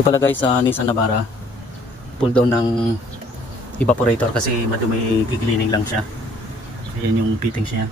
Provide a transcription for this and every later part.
Ito pala guys sa Nissan Navara, pull down ng evaporator kasi madumi, i-cleaning lang siya. Ayan yung fittings niya.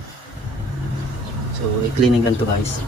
So i-cleaning lang to guys.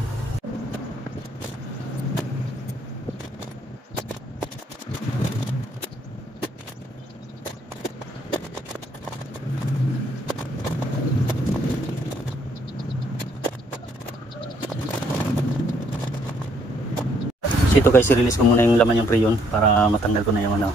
So ito guys, i-release ko muna yung laman yung preyon para matanggal ko na yung ano.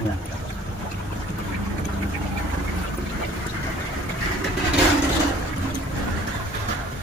Ayan.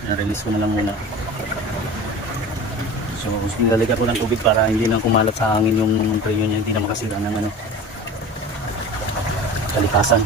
I-release ko na lang muna. So nilalagyan ko ng tubig para hindi na kumalat sa hangin yung preyon niya, hindi na makasira ng ano, kalikasan.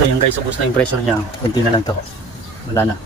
So yun guys, ubos na yung pressure niya. Kunti na lang to. Wala na.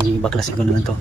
Ibaklasin ko na lang to.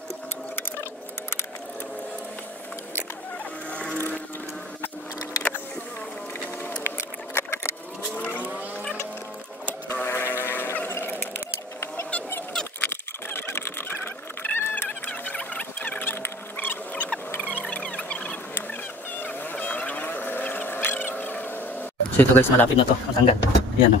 So ito guys, malapit na to matanggal. Ayan o,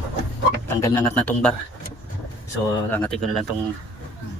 tanggal na na tong bar. So angatin ko na lang tong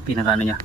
pinakano niya.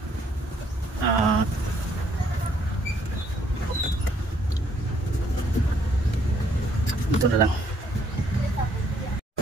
Ito na lang.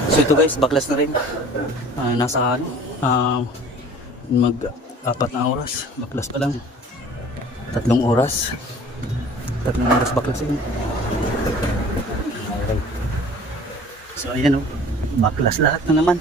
So ito guys, baklas na rin. Nasa mag 4 na oras, baklas pa lang. 3 oras. 3 oras baklasin. So ayan o, baklas lahat na naman.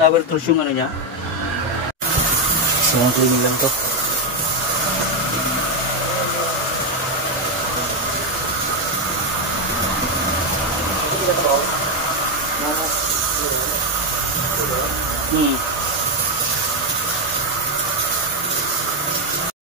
Flower tools yung ano niya. So cleaning lang to.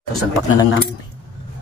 Tapos salpak na lang namin.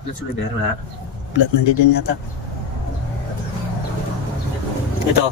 Let's repair wala. Plat nandiyan dyan yata. Ito.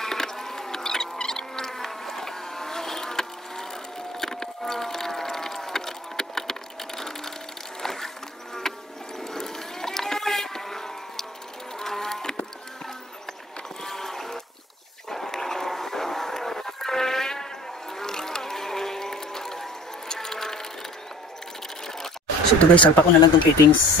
So ito guys, salpa ko na lang itong fittings.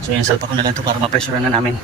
So yan, salpa ko na lang ito para ma-pressurean na namin.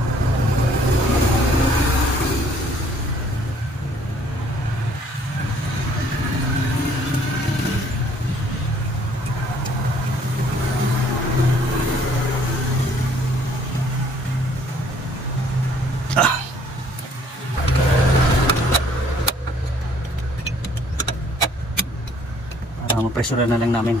Pressure na lang namin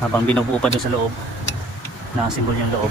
habang binubuo pa doon sa loob, nakasimbol yung loob.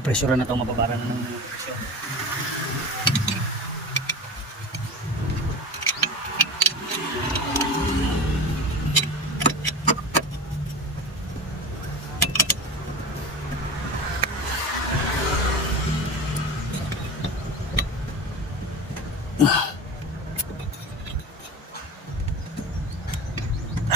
Pressure na ito, mababara na ng pressure.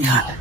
Yan.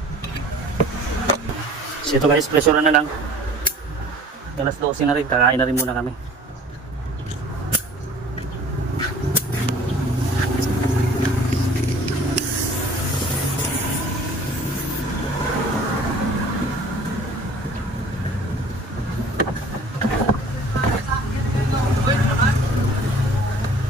So ito guys, pressure na lang. Alas 12 na rin, kakain na rin muna kami.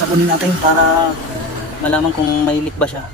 Sabunin natin para malaman kung may leak ba siya.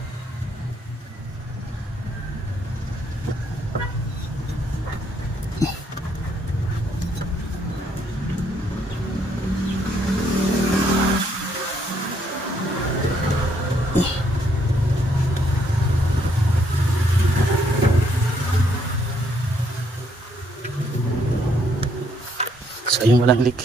So yung walang leak.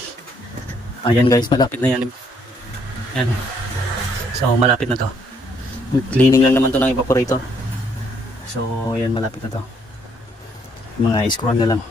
Ayan guys, malapit na yan. Yan. So malapit na to. Cleaning lang naman to ng evaporator. So ayan, malapit na to. Mga screw na lang.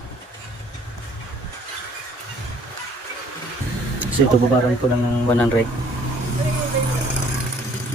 So ito, babaran ko lang ng 100.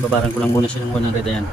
Babaran ko lang muna siya ng 100. Ayan.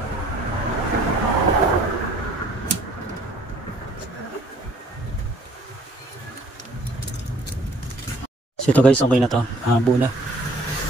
So ito guys, okay na to. Buo na.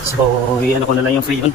So, ano ko na lang yung freon.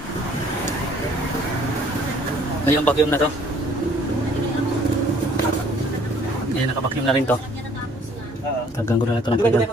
Ngayon, vacuum na to. Ayan, naka-vacuum na rin to. Kargaan ko na lang ito ng freon.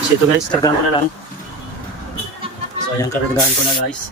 So, ito guys, kargaan ko na lang. So, ayan, kargaan ko na guys.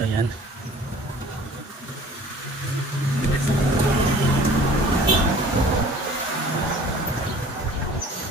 So yan.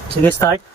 Sige, start.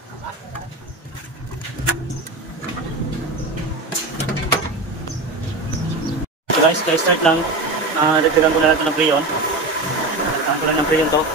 So guys, start lang. Dagdagan ko na lang ito ng freon. Dagdagan ko lang ng freon to.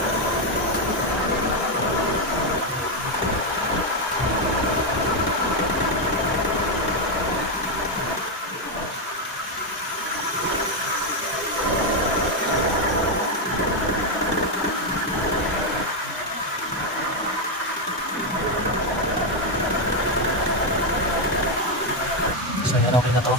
So yan, okay na to.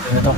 Okay na to.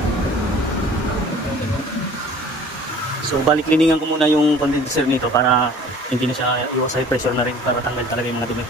So balik cleaningan ko muna yung condenser nito para hindi na siya iwas high pressure na rin, para tanggal talaga yung mga dumi.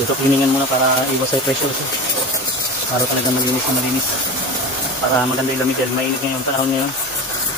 So ito, cleaningan muna para iwas high pressure. Para talaga malinis na malinis. Para maganda yung lamig dahil mainit ngayon yung panahon ngayon.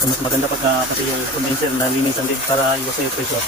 So mas maganda pagka kasi yung condenser na linisan din para iwas high pressure.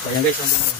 So ayan guys, ang dumi.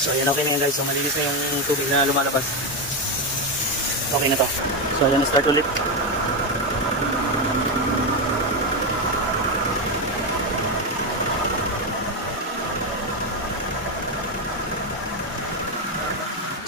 So ayan, okay na yan guys. So malinis na yung tubig na lumalabas. Okay na to. So ayan, start ulit.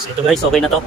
So ito guys, okay na to.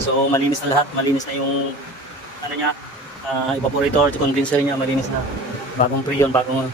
So malinis na lahat. Malinis na yung ano niya, evaporator, condenser niya, malinis na. Bagong preyon, bagong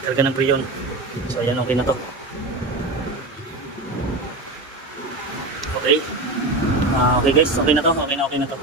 karga ng preyon. So ayan, okay na to. Okay. Okay guys, okay na to. Okay na to.